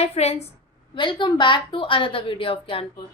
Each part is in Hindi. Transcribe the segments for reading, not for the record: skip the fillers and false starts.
Hi friends, welcome back to another video of Gyanpur.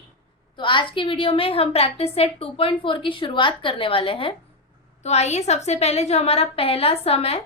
तो आज के वीडियो में हम प्रैक्टिस सेट 2.4 की शुरुआत करने वाले हैं। तो आइए सबसे पहले जो हमारा पहला सम है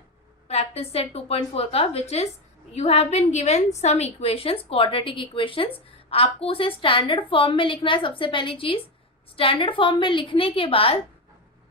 प्रैक्टिस सेट 2.4 का, which is you have been given some equations, quadratic equations. आपको उसे स्टैंडर्ड फॉर्म में लिखना है। सबसे पहली चीज, स्टैंडर्ड फॉर्म में लिखने के बाद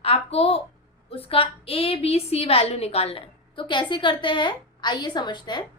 आपको उसका ए बी सी वैल्यू निकालना है। तो कैसे करते हैं आइए समझते हैं।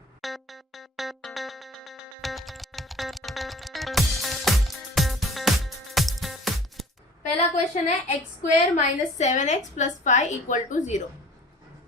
पहला क्वेश्चन है x square minus 7x plus 5 equal to 0।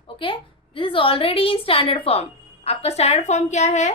Okay, this is already in standard form. आपका स्टैंडर्ड फॉर्म क्या है?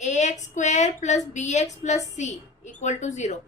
A x square plus b x plus c equal to 0।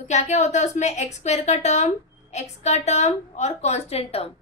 तो क्या क्या होता है उसमें? एक्स स्क्वायर का टर्म, एक्स का टर्म और कांस्टेंट टर्म,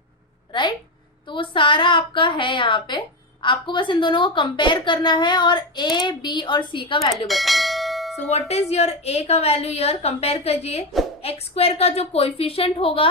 राइट? तो वो सारा आपका है यहाँ पे। आपको बस इन दोनों को कंपेयर करना है और ए बी और सी का वैल्यू बताना। सो व्हाट इज योर ए का वैल्यू? ईयर कंपेयर कीजिए। एक्स स्क्वायर का जो कोएफिशिएंट होगा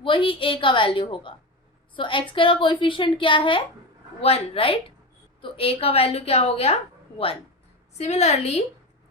वही ए का वैल्यू होगा। सो एक्स स्क्वायर का कोएफिशिएंट क्या है? 1, राइट? तो ए का वैल्यू क्या हो गया? 1। सिमिलरली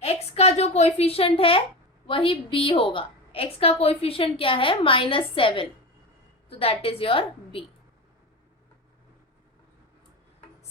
एक्स का जो कोएफिशिएंट है वही बी होगा। एक्स का कोएफिशिएंट क्या है? -7, तो that is your B.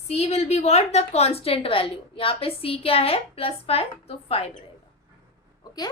C will be what? The constant value. यहाँ पे C क्या है? +5, तो 5 रहेगा। ओके,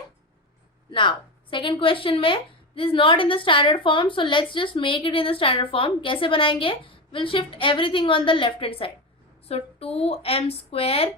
now second question में this is not in the standard form, so let's just make it in the standard form. कैसे बनाएंगे? We'll shift everything on the left hand side. So 2m square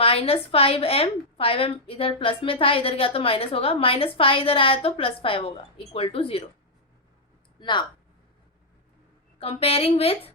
minus 5m, 5m इधर प्लस में था, इधर गया तो माइनस होगा, -5 इधर आया तो +5 होगा, equal to 0। now comparing with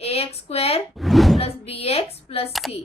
ax square plus b x plus c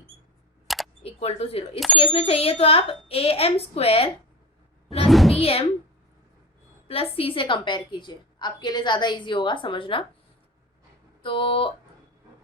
equal to 0। इस केस में चाहिए तो आप a m square plus b m plus c से कंपेयर कीजिए, आपके लिए ज़्यादा इजी होगा समझना। तो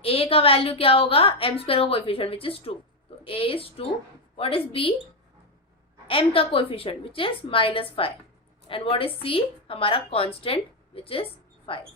a का वैल्यू क्या होगा? m स्क्वायर का कोएफिशिएंट विच इज 2, तो a is 2। What is b? m का coefficient which is -5 and what is c? हमारा constant which is 5।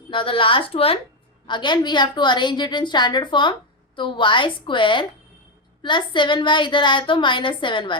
Now the last one, again we have to arrange it in standard form. तो y स्क्वायर प्लस 7y इधर आया तो -7y।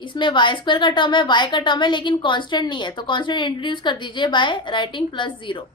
इसमें y स्क्वायर का टर्म है, y का टर्म है, लेकिन कांस्टेंट नहीं है, तो कांस्टेंट इंट्रोड्यूस कर दीजिए बाय राइटिंग +0।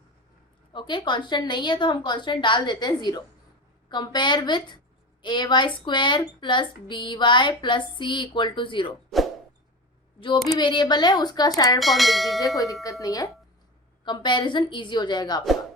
ओके, कांस्टेंट नहीं है तो हम कांस्टेंट डाल देते हैं 0। Compare with ay square plus by plus c equal to 0। जो भी वेरिएबल है उसका स्टैंडर्ड फॉर्म लिख दीजिए, कोई दिक्कत नहीं है, कंपैरिजन इजी हो जाएगा आपका।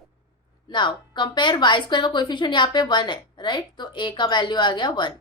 नाउ कंपेयर वाई स्क्वायर का कोएफिशिएंट यहाँ पे 1 है, राइट? तो ए का वैल्यू आ गया 1।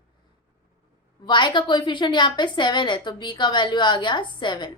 वाई का कोएफिशिएंट यहाँ पे 7 है, तो बी का वैल्यू आ गया 7,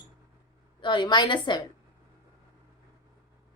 सॉरी -7।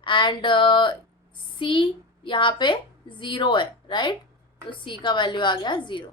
एंड सी यहाँ पे 0 है, राइट? तो सी का वैल्यू आ गया 0।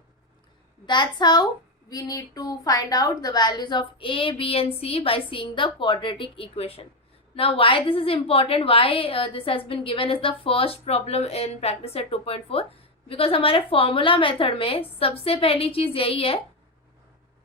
That's how we need to find out the values of A B and C by seeing the quadratic equation. Now why this is important, why this has been given as the first problem in practice set 2.4? because हमारे फॉर्मूला मेथड में सबसे पहली चीज यही है।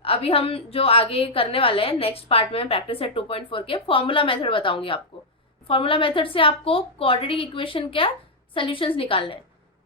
अभी हम जो आगे करने वाले हैं नेक्स्ट पार्ट में प्रैक्टिस सेट 2.4 के फॉर्मूला मेथड बताऊंगी आपको। फॉर्मूला मेथड से आपको क्वाड्रेटिक इक्वेशन का सॉल्यूशंस निकालना है।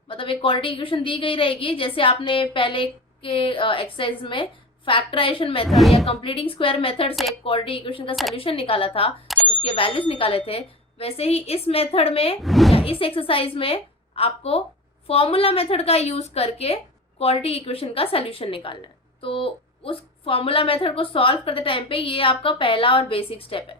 मतलब एक क्वाड्रेटिक इक्वेशन दी गई रहेगी, जैसे आपने पहले के एक्सरसाइज में फैक्टराइजेशन मेथड या कंप्लीटिंग स्क्वायर मेथड से क्वाड्रेटिक इक्वेशन का सॉल्यूशन निकाला था, उसके वैल्यूज निकाले थे, वैसे ही इस मेथड में या इस एक्सरसाइज में आपको फॉर्मूला मेथड का यूज करके क्वाड्रेटिक इक्वेशन का सॉल्यूशन निकालना है। तो उस फॉर्मूला मेथड को सॉल्व करते टाइम पे ये आपका पहला और बेसिक स्टेप है।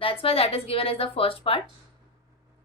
That's why that is given as the first part.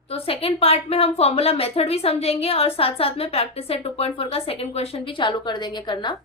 तो सेकंड पार्ट में हम फॉर्मूला मेथड भी समझेंगे और साथ साथ में प्रैक्टिस सेट 2.4 का सेकंड क्वेश्चन भी चालू कर देंगे करना।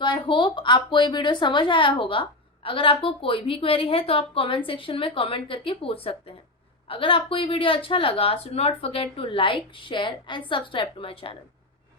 तो आई होप आपको ये वीडियो समझ आया होगा। अगर आपको कोई भी क्वेरी है तो आप कमेंट सेक्शन में कमेंट करके पूछ सकते हैं। अगर आपको ये वीडियो अच्छा लगा, so not forget to like, share and subscribe to my channel.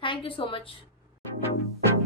Thank you so much.